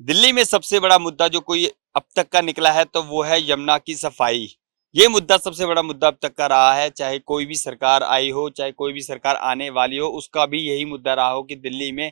दिल्ली में सबसे बड़ा मुद्दा जो कोई अब तक का निकला है तो वो है यमुना की सफाई। ये मुद्दा सबसे बड़ा मुद्दा अब तक का रहा है, चाहे कोई भी सरकार आई हो, चाहे कोई भी सरकार आने वाली हो, उसका भी यही मुद्दा रहा हो कि दिल्ली में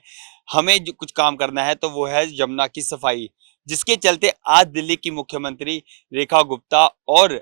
हमें जो कुछ काम करना है तो वो है यमुना की सफाई। जिसके चलते आज दिल्ली की मुख्यमंत्री रेखा गुप्ता और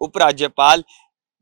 उपराज्यपाल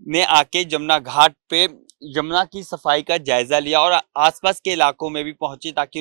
ने आके जमुना घाट पे यमुना की सफाई का जायजा लिया और आसपास के इलाकों में भी पहुंची ताकि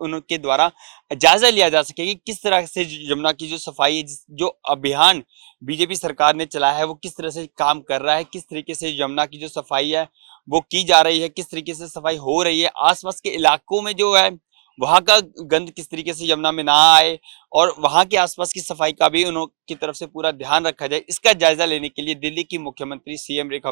उनके द्वारा जायजा लिया जा सके कि किस तरह से यमुना की जो सफाई है, जो अभियान बीजेपी सरकार ने चलाया है वो किस तरह से काम कर रहा है, किस तरीके से यमुना की जो सफाई है वो की जा रही है, किस तरीके से सफाई हो रही है, आसपास के इलाकों में जो है वहां का गंद किस तरीके से यमुना में ना आए और वहां के आसपास की सफाई का भी उनकी तरफ से पूरा ध्यान रखा जाए। इसका जायजा लेने के लिए दिल्ली की मुख्यमंत्री सीएम रेखा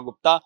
गुप्ता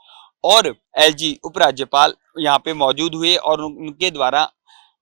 और एलजी उपराज्यपाल यहाँ पे मौजूद हुए और उनके द्वारा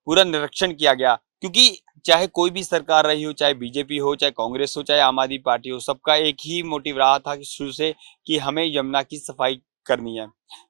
पूरा निरीक्षण किया गया। क्योंकि चाहे कोई भी सरकार रही हो, चाहे बीजेपी हो, चाहे कांग्रेस हो, चाहे आम आदमी पार्टी हो, सबका एक ही मोटिव रहा था कि शुरू से कि हमें यमुना की सफाई करनी है।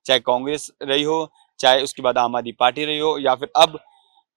चाहे कांग्रेस रही हो, चाहे उसके बाद आम आदमी पार्टी रही हो, या फिर अब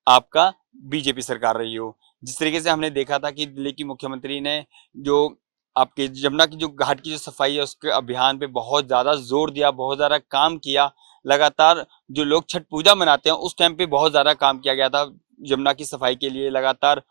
आपका बीजेपी सरकार रही हो। जिस तरीके से हमने देखा था कि दिल्ली की मुख्यमंत्री ने जो आपके यमुना की जो घाट की जो सफाई है उसके अभियान पे बहुत ज्यादा जोर दिया, बहुत ज्यादा काम किया। लगातार जो लोग छठ पूजा मनाते हैं उस टाइम पे बहुत ज्यादा काम किया गया था यमुना की सफाई के लिए। लगातार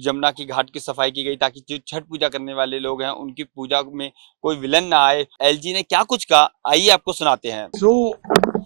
यमुना की घाट की सफाई की गई ताकि जो छठ पूजा करने वाले लोग हैं उनकी पूजा में कोई विलन ना आए। एलजी ने क्या कुछ कहा, आइए आपको सुनाते हैं।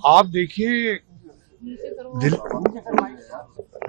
आप देखिए, दिल,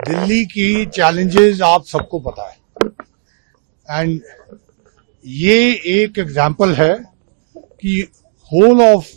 दिल्ली की चैलेंजेस आप सबको पता है, एंड ये एक एग्जाम्पल है कि होल ऑफ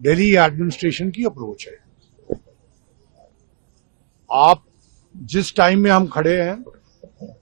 दिल्ली एडमिनिस्ट्रेशन की अप्रोच है। आप जिस टाइम में हम खड़े हैं,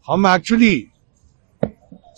हम एक्चुअली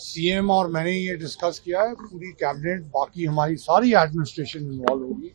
सीएम और मैंने ये डिस्कस किया है, पूरी कैबिनेट, बाकी हमारी सारी एडमिनिस्ट्रेशन इन्वॉल्व होगी।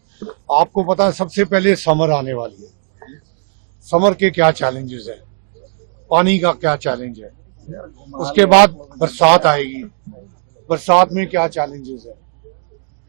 आपको पता है सबसे पहले समर आने वाली है, समर के क्या चैलेंजेस है, पानी का क्या चैलेंज है, उसके बाद बरसात आएगी, बरसात में क्या चैलेंजेस है।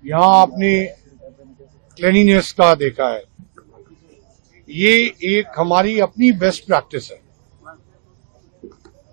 यहाँ आपने क्लीनिनेस का देखा है, ये एक हमारी अपनी बेस्ट प्रैक्टिस है।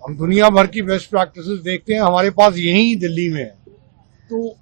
हम दुनिया भर की बेस्ट प्रैक्टिसेस देखते हैं, हमारे पास यही दिल्ली में है। तो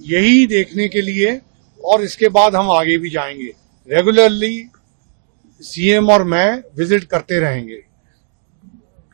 यही देखने के लिए और इसके बाद हम आगे भी जाएंगे, रेगुलरली सीएम और मैं विजिट करते रहेंगे,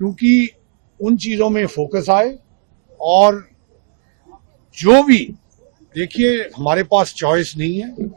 क्योंकि उन चीजों में फोकस आए। और जो भी देखिए, हमारे पास चॉइस नहीं है,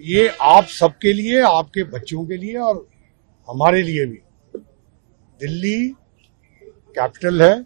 ये आप सबके लिए, आपके बच्चों के लिए और हमारे लिए भी। दिल्ली कैपिटल है,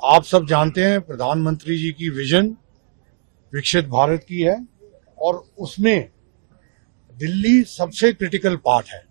आप सब जानते हैं प्रधानमंत्री जी की विजन विकसित भारत की है, और उसमें दिल्ली सबसे क्रिटिकल पार्ट है।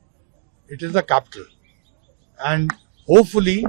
It is the capital, and hopefully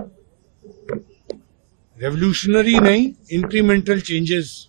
revolutionary नहीं, इंक्रीमेंटल चेंजेस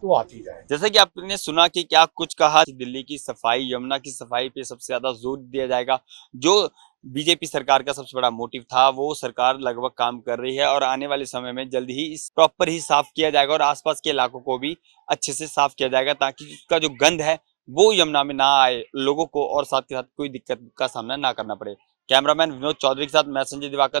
तो आती जाए। जैसे कि आपने सुना कि क्या कुछ कहा कि दिल्ली की सफाई, यमुना की सफाई पे सबसे ज्यादा जोर दिया जाएगा। जो बीजेपी सरकार का सबसे बड़ा मोटिव था वो सरकार लगभग काम कर रही है और आने वाले समय में जल्द ही इस प्रॉपर ही साफ किया जाएगा और आसपास के इलाकों को भी अच्छे से साफ किया जाएगा ताकि उसका जो गंद है वो यमुना में ना आए लोगों को और साथ के साथ कोई दिक्कत का सामना ना करना पड़े। कैमरामैन विनोद चौधरी के साथ मैं संजय दिवाकर,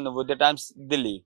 नवोदय टाइम्स, दिल्ली।